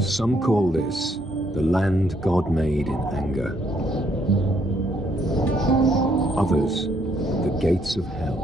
Some call this the land God made in anger. Others, the gates of hell.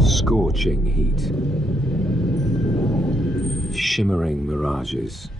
Scorching heat. Shimmering mirages.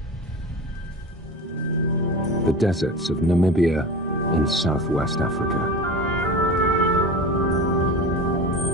The deserts of Namibia in southwest Africa.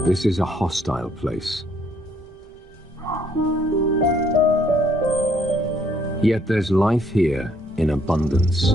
This is a hostile place. Yet there's life here in abundance.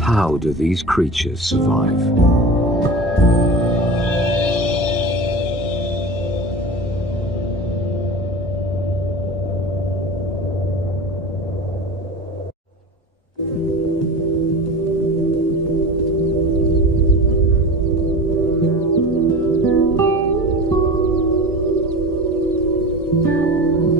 How do these creatures survive?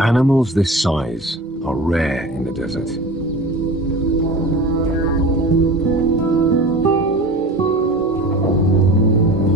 Animals this size are rare in the desert.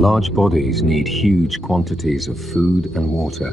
Large bodies need huge quantities of food and water.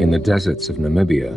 In the deserts of Namibia,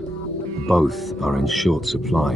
both are in short supply.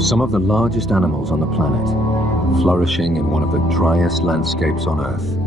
Some of the largest animals on the planet, flourishing in one of the driest landscapes on Earth.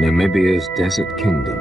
Namibia's desert kingdom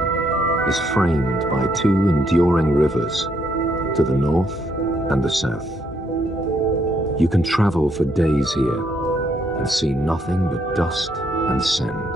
is framed by two enduring rivers, to the north and the south. You can travel for days here and see nothing but dust and sand.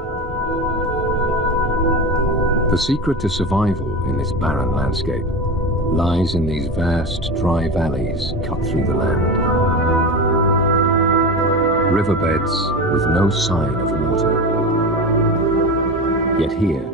The secret to survival in this barren landscape lies in these vast, dry valleys cut through the land. Riverbeds with no sign of water. Yet here,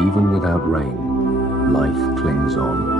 even without rain, life clings on.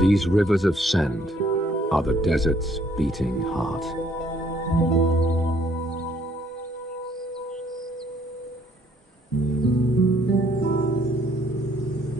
These rivers of sand are the desert's beating heart.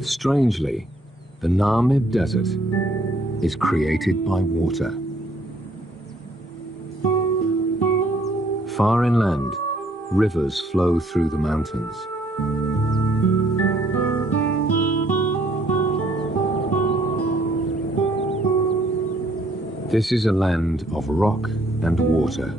Strangely, the Namib Desert is created by water. Far inland, rivers flow through the mountains. This is a land of rock and water.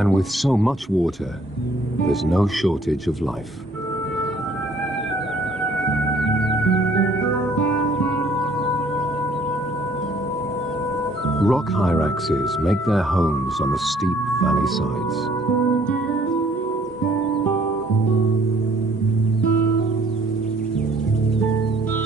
And with so much water, there's no shortage of life. Rock hyraxes make their homes on the steep valley sides.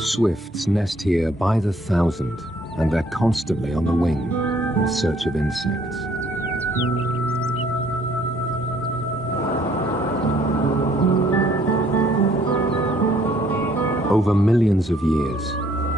Swifts nest here by the thousand, and they're constantly on the wing in search of insects. Over millions of years,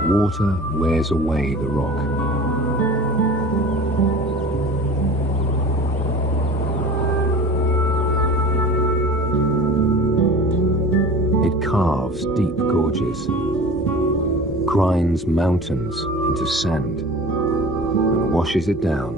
water wears away the rock. It carves deep gorges, grinds mountains into sand, and washes it down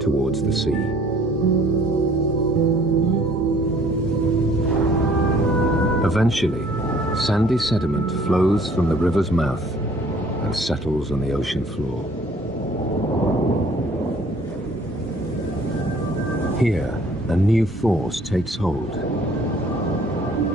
towards the sea. Eventually, sandy sediment flows from the river's mouth and settles on the ocean floor. Here, a new force takes hold.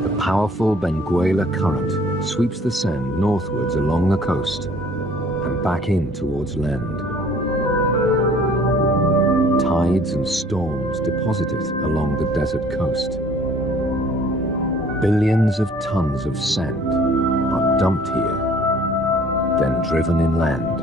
The powerful Benguela current sweeps the sand northwards along the coast and back in towards land. Tides and storms deposit it along the desert coast. Billions of tons of sand are dumped here, then driven inland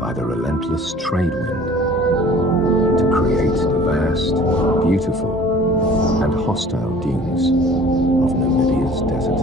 by the relentless trade wind to create the vast, beautiful, and hostile dunes of Namibia's desert.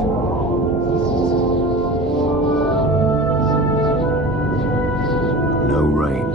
No rain,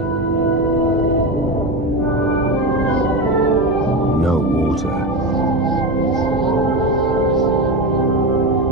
no water,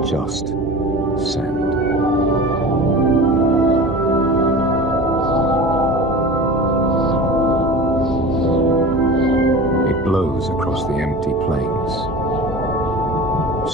just sand. It blows across the empty plains,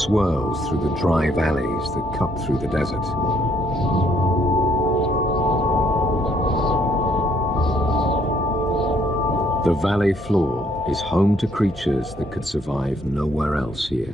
swirls through the dry valleys that cut through the desert. The valley floor is home to creatures that could survive nowhere else here.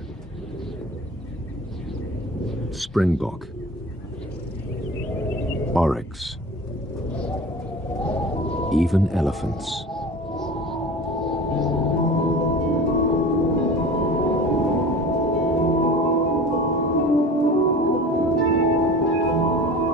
Springbok, oryx, even elephants.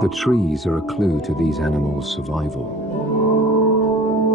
The trees are a clue to these animals' survival.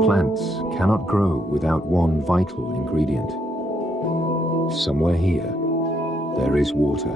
Plants cannot grow without one vital ingredient. Somewhere here, there is water.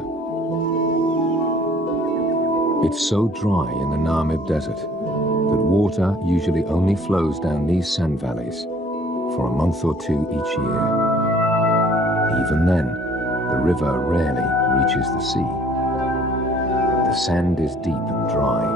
It's so dry in the Namib Desert that water usually only flows down these sand valleys for a month or two each year. Even then, the river rarely reaches the sea. The sand is deep and dry.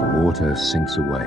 The water sinks away.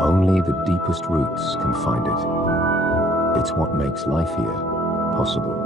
Only the deepest roots can find it. It's what makes life here possible.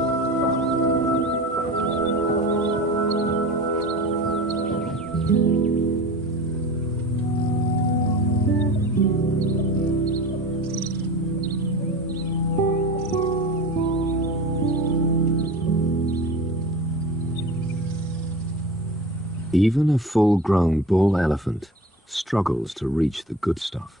Even a full-grown bull elephant struggles to reach the good stuff.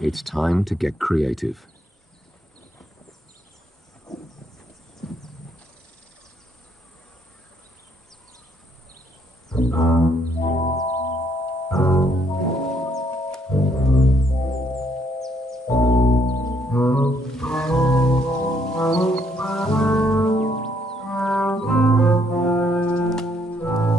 It's time to get creative.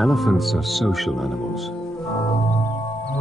Elephants are social animals.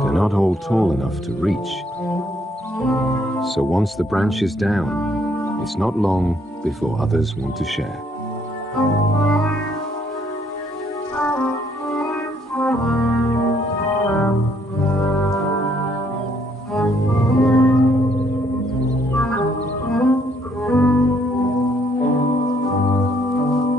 They're not all tall enough to reach. So once the branch is down, it's not long before others want to share.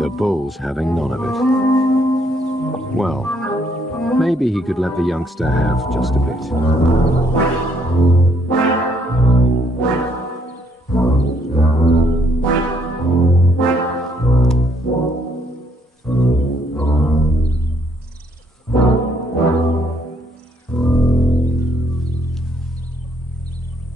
The bull's having none of it. Well, maybe he could let the youngster have just a bit.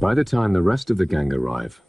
By the time the rest of the gang arrive,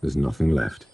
there's nothing left.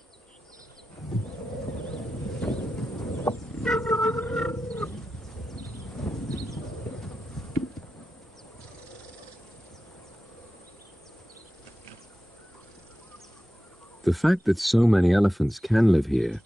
The fact that so many elephants can live here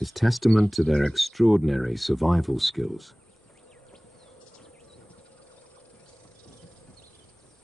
is testament to their extraordinary survival skills.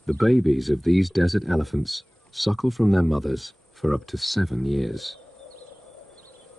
The babies of these desert elephants suckle from their mothers for up to 7 years,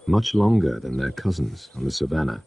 much longer than their cousins on the savannah.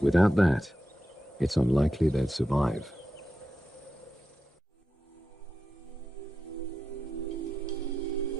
Without that, it's unlikely they'd survive.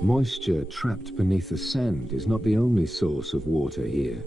Moisture trapped beneath the sand is not the only source of water here.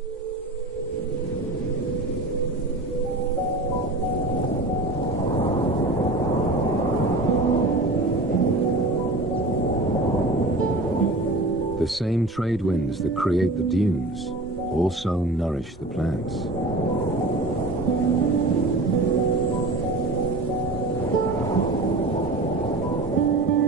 The same trade winds that create the dunes also nourish the plants.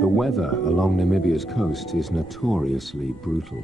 The weather along Namibia's coast is notoriously brutal.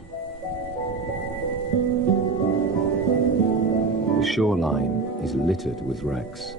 The shoreline is littered with wrecks.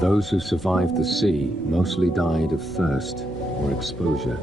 Those who survived the sea mostly died of thirst or exposure.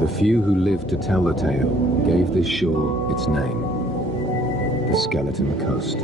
The few who lived to tell the tale gave this shore its name, the Skeleton Coast.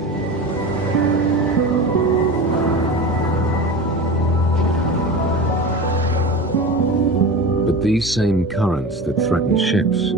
But these same currents that threaten ships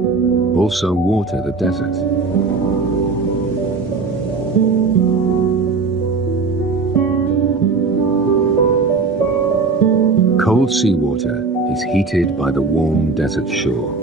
also water the desert. Cold seawater is heated by the warm desert shore.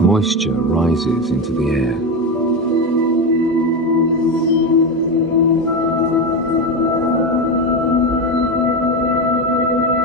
Moisture rises into the air.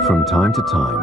From time to time,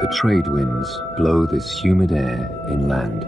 the trade winds blow this humid air inland.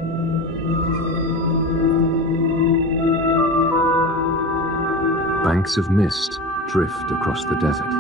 Banks of mist drift across the desert.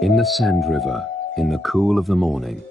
In the Sand River, in the cool of the morning,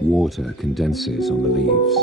water condenses on the leaves.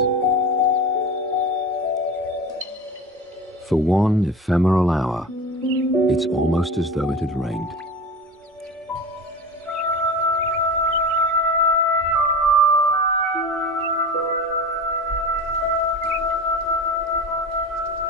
For one ephemeral hour, it's almost as though it had rained.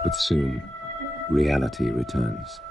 But soon, reality returns.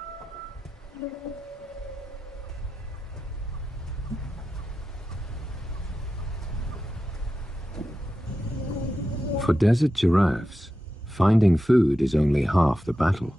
For desert giraffes, finding food is only half the battle.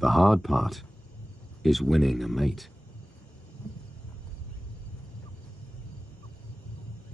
The hard part is winning a mate.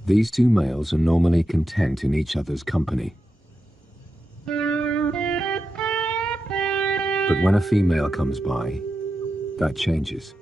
These two males are normally content in each other's company. But when a female comes by, that changes.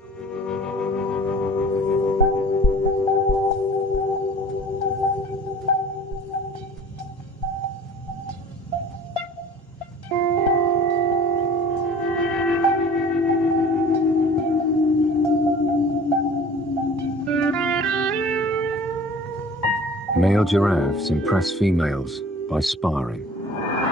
Male giraffes impress females by sparring.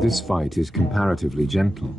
This fight is comparatively gentle.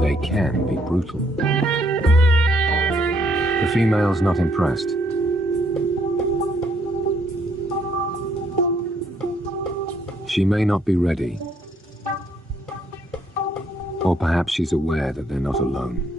They can be brutal. The female's not impressed. She may not be ready, or perhaps she's aware that they're not alone.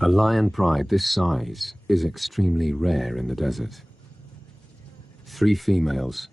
A lion pride this size is extremely rare in the desert. 3 females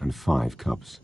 and 5 cubs.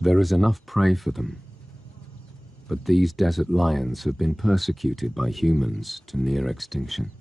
There is enough prey for them, but these desert lions have been persecuted by humans to near extinction.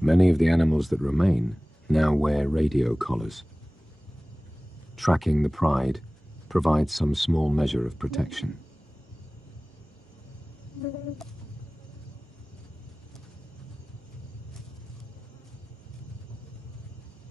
Many of the animals that remain now wear radio collars. Tracking the pride provides some small measure of protection.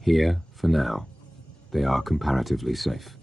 Here, for now, they are comparatively safe.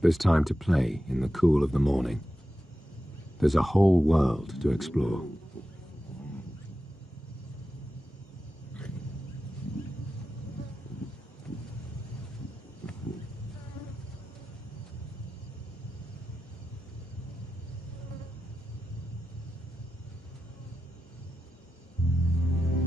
There's time to play in the cool of the morning. There's a whole world to explore.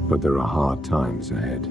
But there are hard times ahead.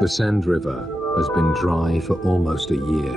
The Sand River has been dry for almost a year.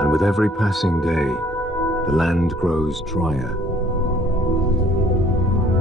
And with every passing day, the land grows drier.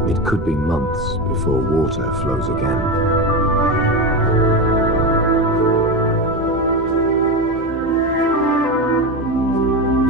It could be months before water flows again.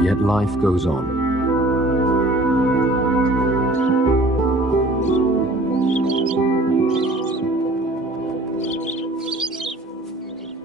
Yet life goes on.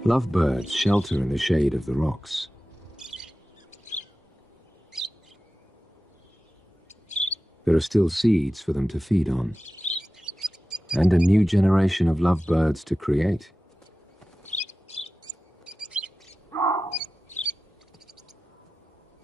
Lovebirds shelter in the shade of the rocks. There are still seeds for them to feed on, and a new generation of lovebirds to create.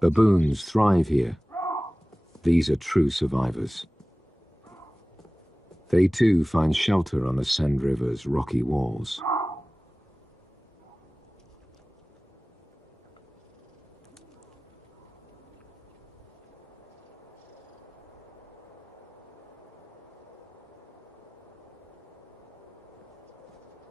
Baboons thrive here. These are true survivors. They too find shelter on the Sand River's rocky walls.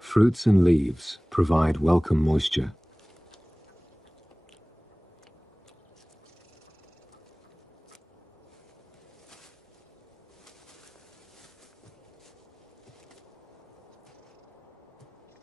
Fruits and leaves provide welcome moisture.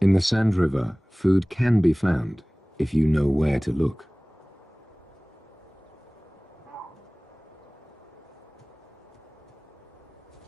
In the Sand River, food can be found if you know where to look.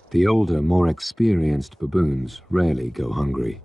The older, more experienced baboons rarely go hungry.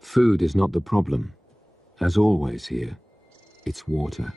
Food is not the problem. As always here, it's water.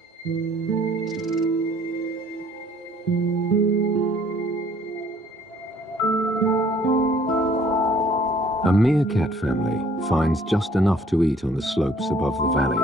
A meerkat family finds just enough to eat on the slopes above the valley.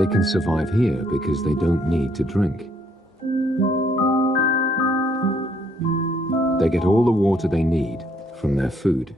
They can survive here because they don't need to drink. They get all the water they need from their food.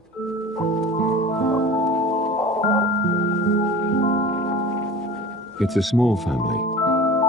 It's a small family,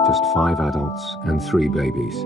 just 5 adults and 3 babies.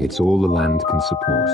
It's all the land can support.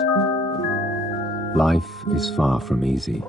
Life is far from easy.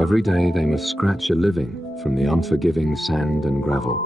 Every day they must scratch a living from the unforgiving sand and gravel.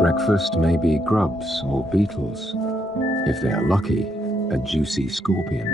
Breakfast may be grubs or beetles, If they are lucky, a juicy scorpion.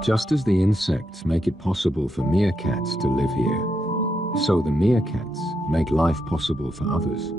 Just as the insects make it possible for meerkats to live here, so the meerkats make life possible for others.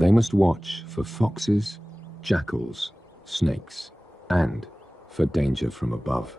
They must watch for foxes, jackals, snakes, and for danger from above.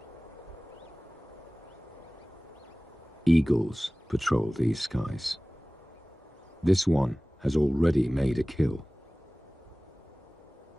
Eagles patrol these skies. This one has already made a kill.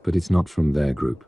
But it's not from their group.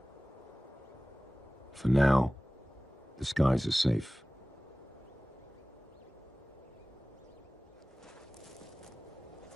For now, the skies are safe.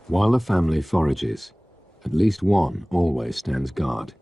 While the family forages, at least one always stands guard.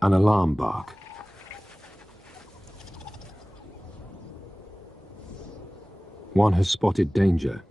An alarm bark. One has spotted danger.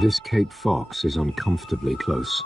This Cape fox is uncomfortably close.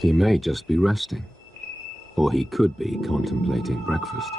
He may just be resting, or he could be contemplating breakfast.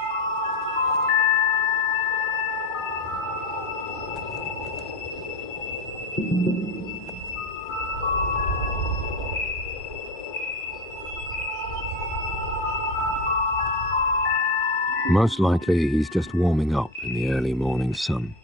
Most likely he's just warming up in the early morning sun.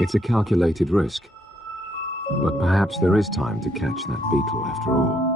It's a calculated risk, but perhaps there is time to catch that beetle after all.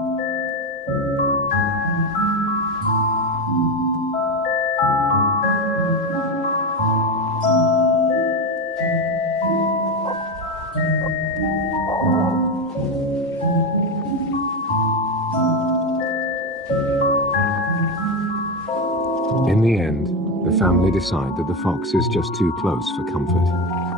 In the end, the family decide that the fox is just too close for comfort.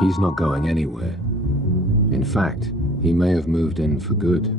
He's not going anywhere. In fact, he may have moved in for good.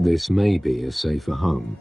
This may be a safer home.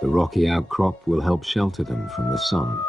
The rocky outcrop will help shelter them from the sun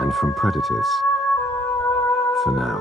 and from predators, for now.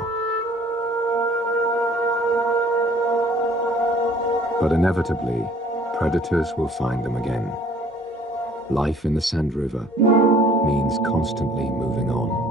But inevitably, predators will find them again. Life in the Sand River means constantly moving on.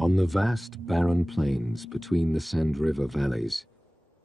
On the vast, barren plains between the Sand River valleys,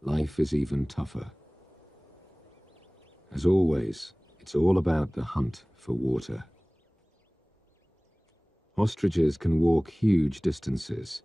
life is even tougher. As always, it's all about the hunt for water. Ostriches can walk huge distances.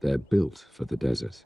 They're built for the desert.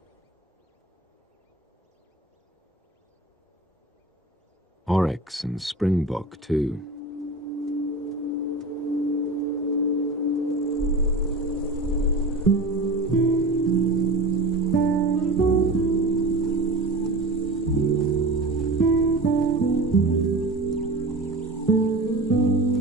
Oryx and springbok, too.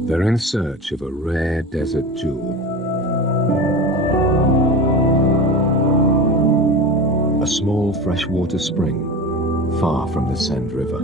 They're in search of a rare desert jewel. A small freshwater spring, far from the Sand River.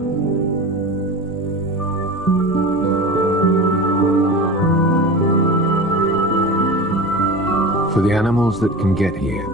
For the animals that can get here,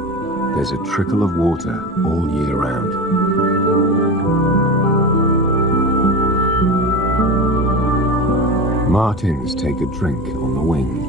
there's a trickle of water all year round. Martins take a drink on the wing.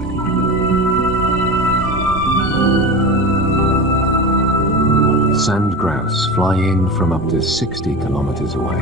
Sand grouse fly in from up to 60 kilometers away.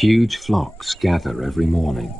Huge flocks gather every morning.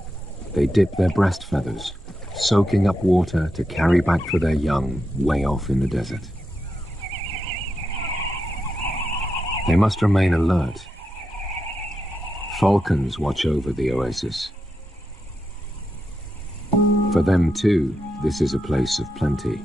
They dip their breast feathers, soaking up water to carry back for their young way off in the desert. They must remain alert. Falcons watch over the oasis. For them too, this is a place of plenty.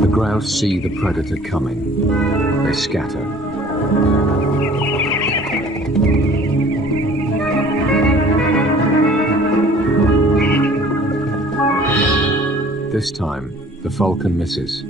The grouse see the predator coming. They scatter. This time, the falcon misses,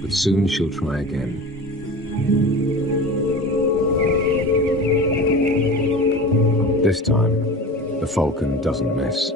but soon she'll try again. This time, the falcon doesn't miss.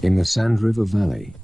In the Sand River Valley,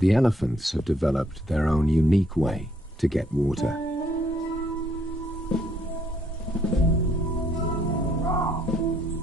the elephants have developed their own unique way to get water.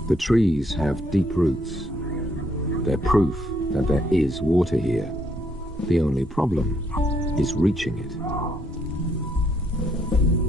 The trees have deep roots. They're proof that there is water here. The only problem is reaching it.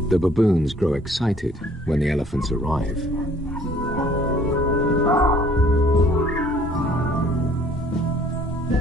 The baboons grow excited when the elephants arrive.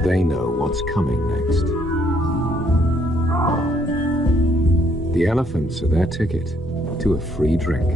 They know what's coming next. The elephants are their ticket to a free drink.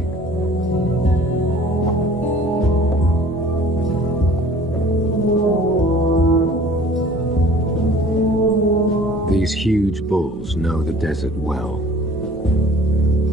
These huge bulls know the desert well,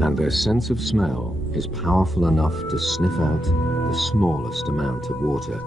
and their sense of smell is powerful enough to sniff out the smallest amount of water,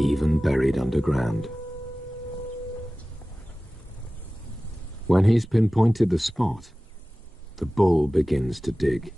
even buried underground. When he's pinpointed the spot, the bull begins to dig.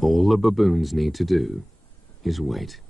All the baboons need to do is wait.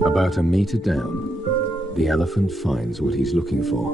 About a meter down, the elephant finds what he's looking for.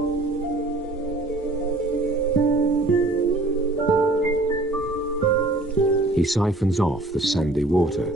He siphons off the sandy water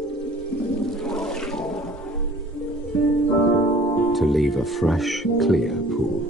to leave a fresh, clear pool.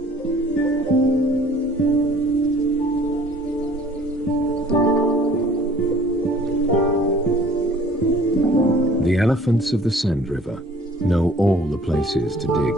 The elephants of the Sand River know all the places to dig.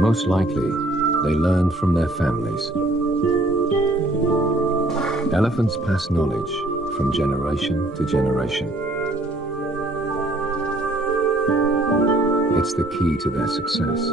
Most likely, they learned from their families. Elephants pass knowledge from generation to generation. It's the key to their success.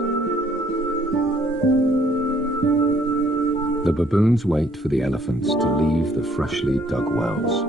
The baboons wait for the elephants to leave the freshly dug wells.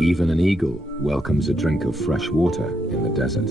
Even an eagle welcomes a drink of fresh water in the desert.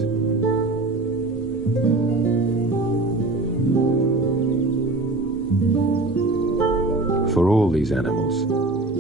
For all these animals,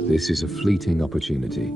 this is a fleeting opportunity.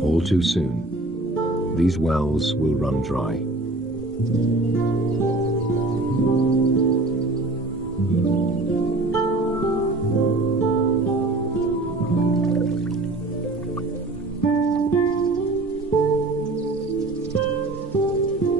All too soon, these wells will run dry.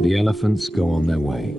The elephants go on their way,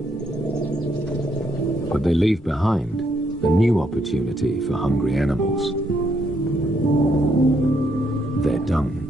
but they leave behind a new opportunity for hungry animals: their dung.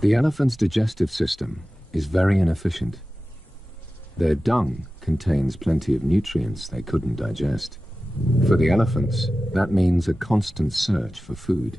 The elephant's digestive system is very inefficient. Their dung contains plenty of nutrients they couldn't digest. For the elephants, that means a constant search for food,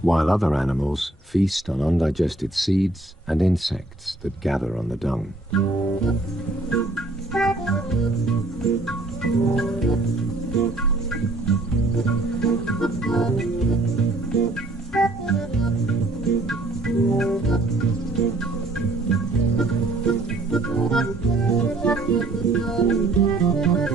while other animals feast on undigested seeds and insects that gather on the dung.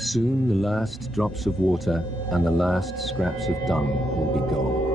Soon the last drops of water and the last scraps of dung will be gone.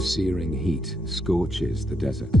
Searing heat scorches the desert.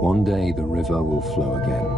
One day the river will flow again.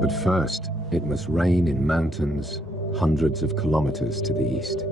But first, it must rain in mountains hundreds of kilometers to the east.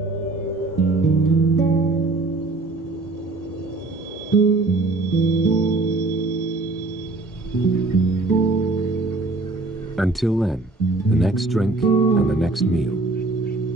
Until then, the next drink and the next meal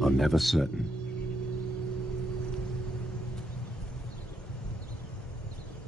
are never certain.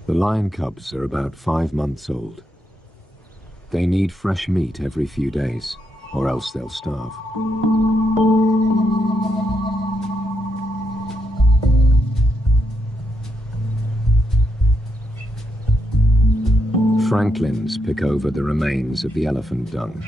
The lion cubs are about 5 months old. They need fresh meat every few days, or else they'll starve. Franklins pick over the remains of the elephant dung.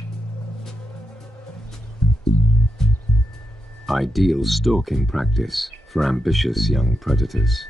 Ideal stalking practice for ambitious young predators.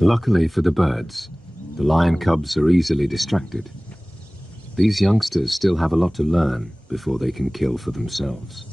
Luckily for the birds, the lion cubs are easily distracted. These youngsters still have a lot to learn before they can kill for themselves.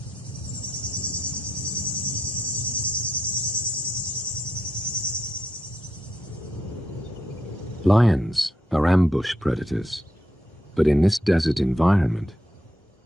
Lions are ambush predators, but in this desert environment,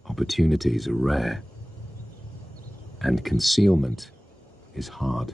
opportunities are rare, and concealment is hard.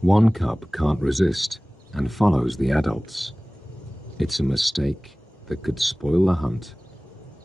One cub can't resist and follows the adults. It's a mistake that could spoil the hunt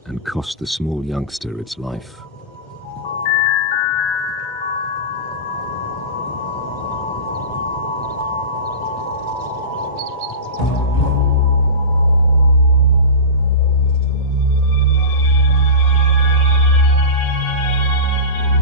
and cost the small youngster its life.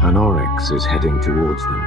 An oryx is heading towards them,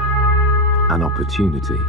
an opportunity.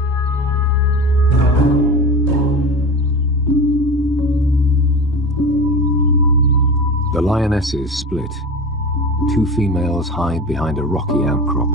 The lionesses split. 2 females hide behind a rocky outcrop.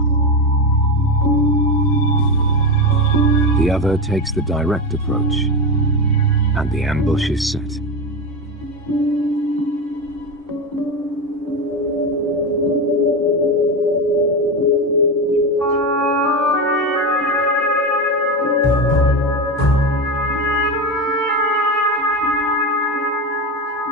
The other takes the direct approach, and the ambush is set.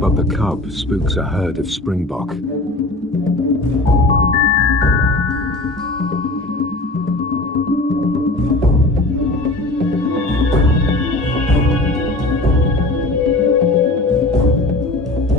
But the cub spooks a herd of springbok.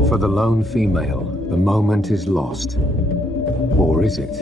For the lone female, the moment is lost. Or is it?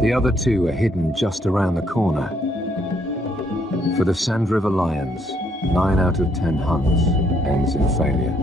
The other 2 are hidden just around the corner. For the Sand River lions, 9 out of 10 hunts ends in failure.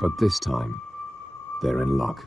But this time, they're in luck.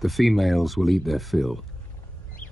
The females will eat their fill,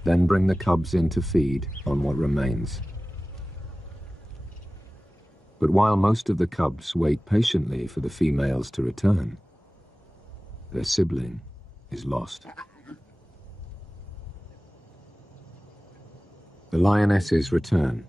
then bring the cubs in to feed on what remains. But while most of the cubs wait patiently for the females to return, their sibling is lost. The lionesses return.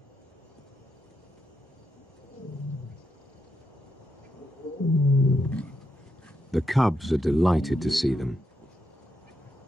The cubs are delighted to see them,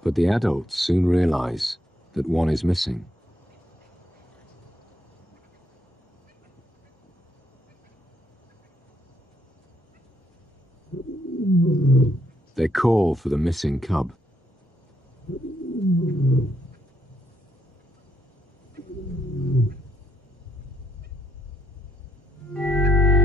but the adults soon realize that one is missing. They call for the missing cub.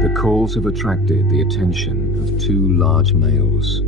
The calls have attracted the attention of two large males.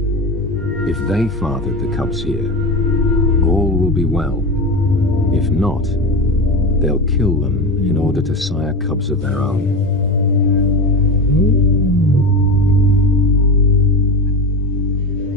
If they fathered the cubs here, all will be well. If not, they'll kill them in order to sire cubs of their own.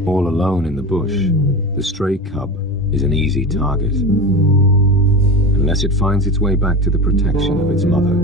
All alone in the bush, the stray cub is an easy target. Unless it finds its way back to the protection of its mother,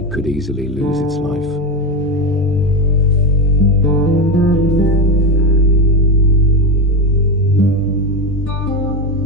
it could easily lose its life.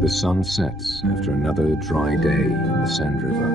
The sun sets after another dry day in the Sand River.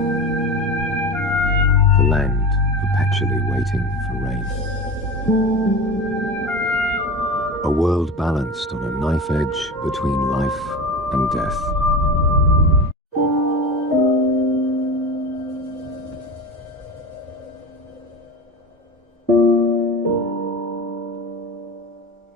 The land perpetually waiting for rain. A world balanced on a knife edge between life and death.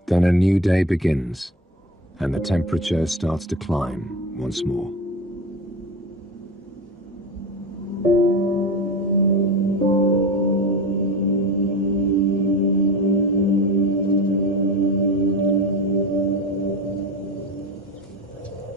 Then a new day begins, and the temperature starts to climb once more.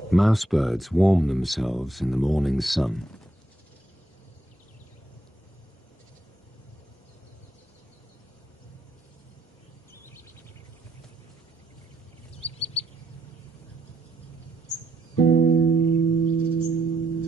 Mousebirds warm themselves in the morning sun.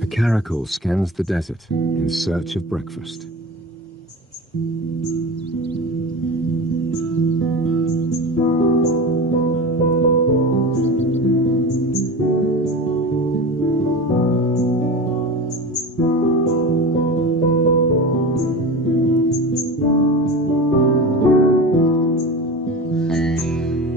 A caracal scans the desert in search of breakfast.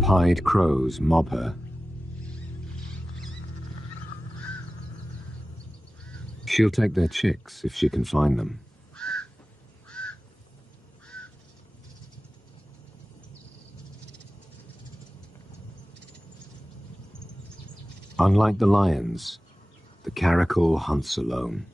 Pied crows mob her. She'll take their chicks if she can find them. Unlike the lions, the caracal hunts alone.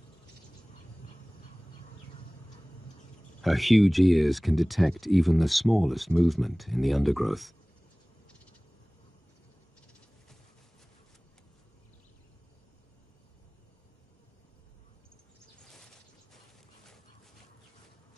Her huge ears can detect even the smallest movement in the undergrowth.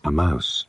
A mouse.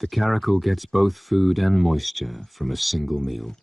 The caracal gets both food and moisture from a single meal.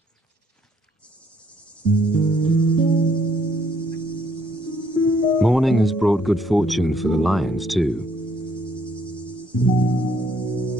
Morning has brought good fortune for the lions too.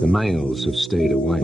The males have stayed away.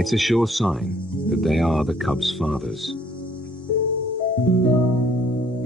It's a sure sign that they are the cubs' fathers.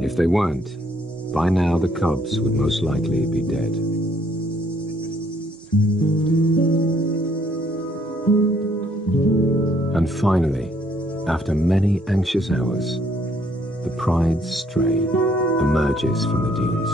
If they weren't, by now the cubs would most likely be dead. And finally, after many anxious hours, the pride's stray emerges from the dunes.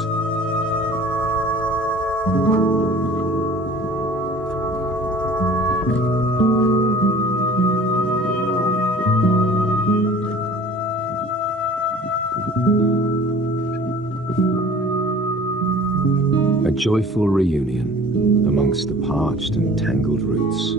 A joyful reunion amongst the parched and tangled roots.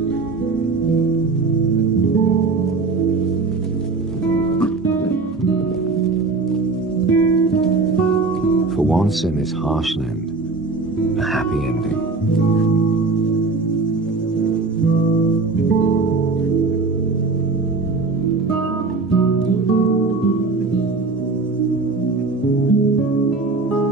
For once in this harsh land, a happy ending.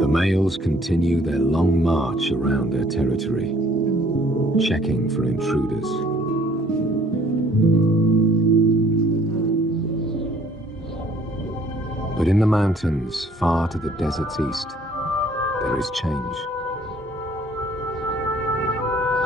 The males continue their long march around their territory, checking for intruders. But in the mountains, far to the desert's east, there is change.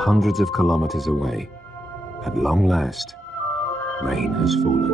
Hundreds of kilometers away, at long last, rain has fallen.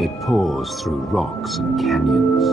It pours through rocks and canyons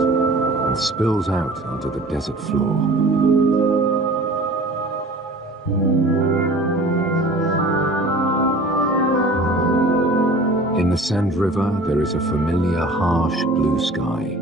and spills out onto the desert floor. In the Sand River, there is a familiar harsh blue sky.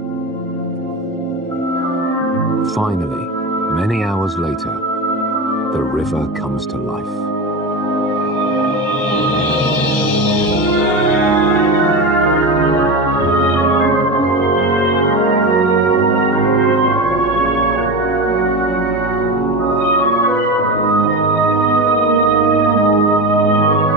Finally, many hours later, the river comes to life.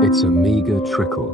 It's a meager trickle,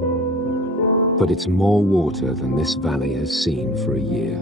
but it's more water than this valley has seen for a year.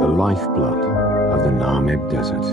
The lifeblood of the Namib Desert.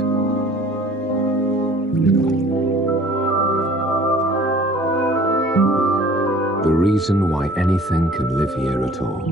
The reason why anything can live here at all.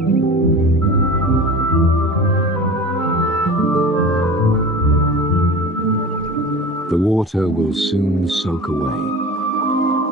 The water will soon soak away.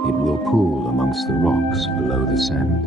It will pool amongst the rocks below the sand.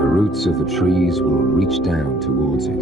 The roots of the trees will reach down towards it.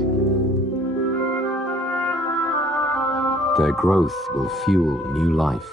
Their growth will fuel new life.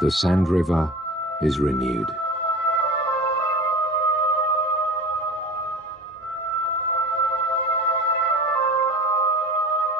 The Sand River is renewed.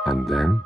And then,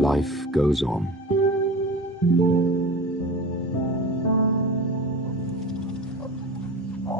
life goes on.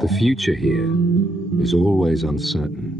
The future here is always uncertain.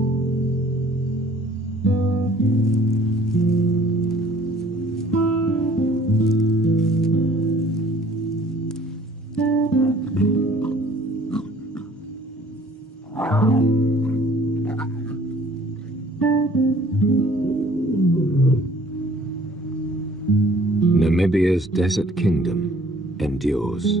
Namibia's desert kingdom endures,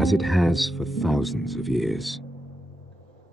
as it has for thousands of years.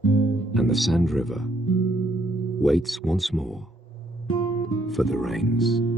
And the Sand River waits once more for the rains.